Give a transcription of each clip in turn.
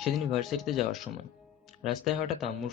সেদিন ভার্সিটিতে যাওয়ার সময় রাস্তায় হঠাৎ আম্মুর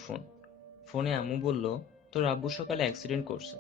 ফোনে আম্মু বলল, তোর আব্বু সকালে অ্যাক্সিডেন্ট করছে,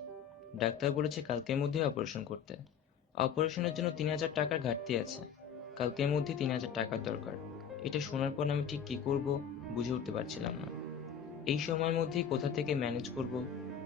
ডাক্তার বলেছে কালকের মধ্যেই অপারেশন করতে। অপারেশনের জন্য 3,000 টাকার ঘাটতি আছে, কালকের মধ্যে 3,000 টাকার দরকার। এটা শোনার পর আমি ঠিক কি করব বুঝে উঠতে পারছিলাম না। এই সময়ের মধ্যেই কোথা থেকে ম্যানেজ করব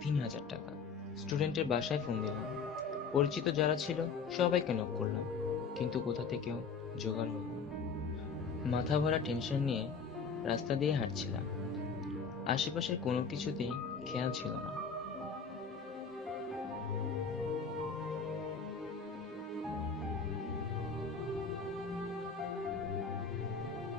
3,000 টাকা? স্টুডেন্টের বাসায় ফোন দিলাম, পরিচিত যারা ছিল সবাইকে নক করলাম, কিন্তু কোথা থেকেও জোগাড় হলো না। মাথা ভরা টেনশন নিয়ে রাস্তা দিয়ে হাঁটছিলাম, আশেপাশের কোনো কিছুতেই খেয়াল ছিল না।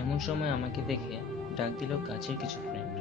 এমন সময় আমাকে দেখে ডাক দিল কাছের কিছু ফ্রেন্ড।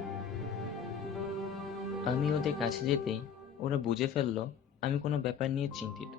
আমি ওদের কাছে যেতেই ওরা বুঝে ফেললো আমি কোনো ব্যাপার নিয়ে চিন্তিত।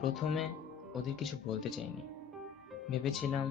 প্রথমে ওদের কিছু বলতে চাইনি, ভেবেছিলাম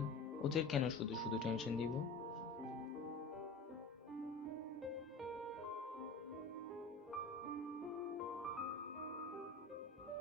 ওদের কেন শুধু শুধু টেনশন দিব।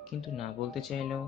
কিন্তু না বলতে চাইলেও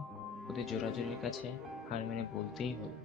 ওদের জোরাজোরির কাছে হার মেনে বলতেই হলো।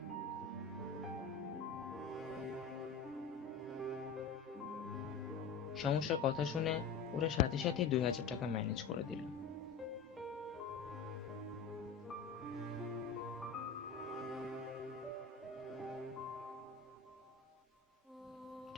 সমস্যার কথা শুনে ওরা সাথে সাথে 2,000 টাকা ম্যানেজ করে দিল।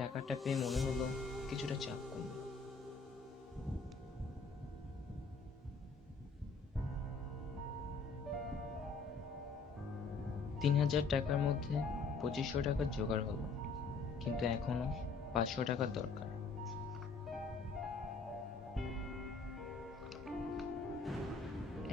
টাকাটা পেয়ে মনে হলো কিছুটা চাপ কমল। 3,000 টাকার মধ্যে 2,500 টাকার জোগাড় হলো, কিন্তু এখনো 500 টাকার দরকার।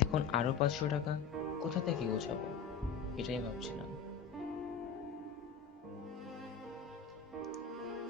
এখন আরো 500 টাকা কোথা থেকে গোছাবো, এটাই ভাবছিলাম।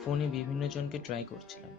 ফোনে বিভিন্ন জনকে ট্রাই করছিলাম।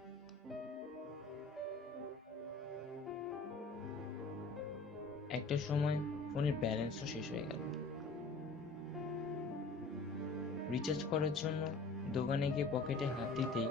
একটা সময় ফোনের ব্যালেন্সও শেষ হয়ে গেল। রিচার্জ করার জন্য দোকানে গিয়ে পকেটে হাত দিতেই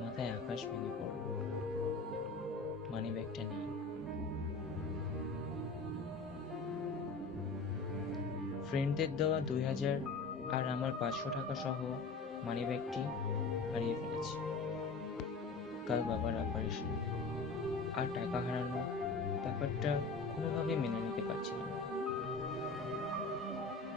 মাথায় আকাশ ভেঙে পড়ল। মানি ব্যাগটা নেই। ফ্রেন্ডদের দেওয়া 2,000 আর আমার 500 টাকা সহ মানি ব্যাগটি হারিয়ে ফেলেছি। কাল বাবার অপারেশন, আর টাকা হারানো ব্যাপারটা কোনোভাবে মেনে নিতে পারছিলাম না।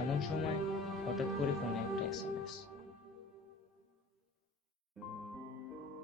এমন সময় হঠাৎ করে ফোনে একটা এসএমএস।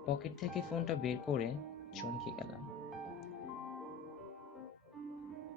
পকেট থেকে ফোনটা বের করে চমকে গেলাম।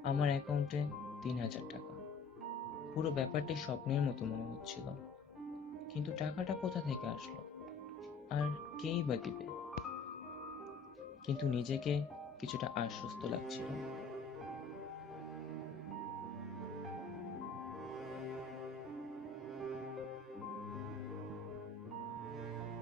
আমার অ্যাকাউন্টে 3,000 টাকা। পুরো ব্যাপারটি স্বপ্নের মতো মনে হচ্ছিল, কিন্তু টাকাটা কোথা থেকে আসলো আর কেই বা দিবে? কিন্তু নিজেকে কিছুটা আশ্বস্ত লাগছিল।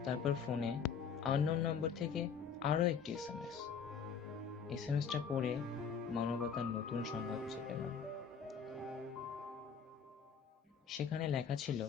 তারপর ফোনে আননোন নম্বর থেকে আরো একটি এসএমএস। এসএমএসটা পড়ে মানবতার নতুন সংজ্ঞা খুঁজে পেলাম। সেখানে লেখা ছিল,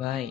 ভাই,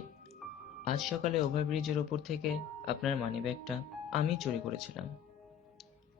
আজ সকালে ওভারব্রিজের ওপর থেকে আপনার মানিব্যাগটা আমি চুরি করেছিলাম,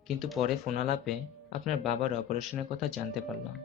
কিন্তু পরে ফোন আলাপে আপনার বাবার অপারেশনের কথা জানতে পারলাম।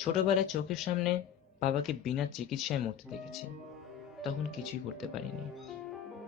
ছোটবেলায় চোখের সামনে বাবাকে বিনা চিকিৎসায় মরতে দেখেছি, তখন কিছুই করতে পারিনি।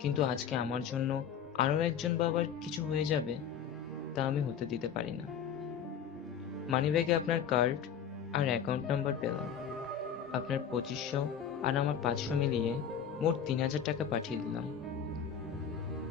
কিন্তু আজকে আমার জন্য আরো একজন বাবার কিছু হয়ে যাবে, তা আমি হতে দিতে পারি না। মানিব্যাগে আপনার কার্ড আর অ্যাকাউন্ট নাম্বার পেলাম। আপনার 2,500 আর আমার 500 মিলিয়ে মোট 3,000 টাকা পাঠিয়ে দিলাম।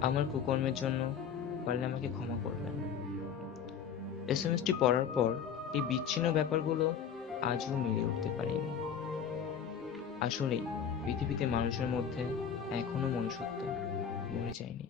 আমার কুকর্মের জন্য পারলে আমাকে ক্ষমা করবেন। এসএমএসটি পড়ার পর এই বিচ্ছিন্ন ব্যাপারগুলো আজও মিলিয়ে উঠতে পারিনি। আসলেই পৃথিবীতে মানুষের মধ্যে এখনো মনুষ্যত্ব মরে যায়নি।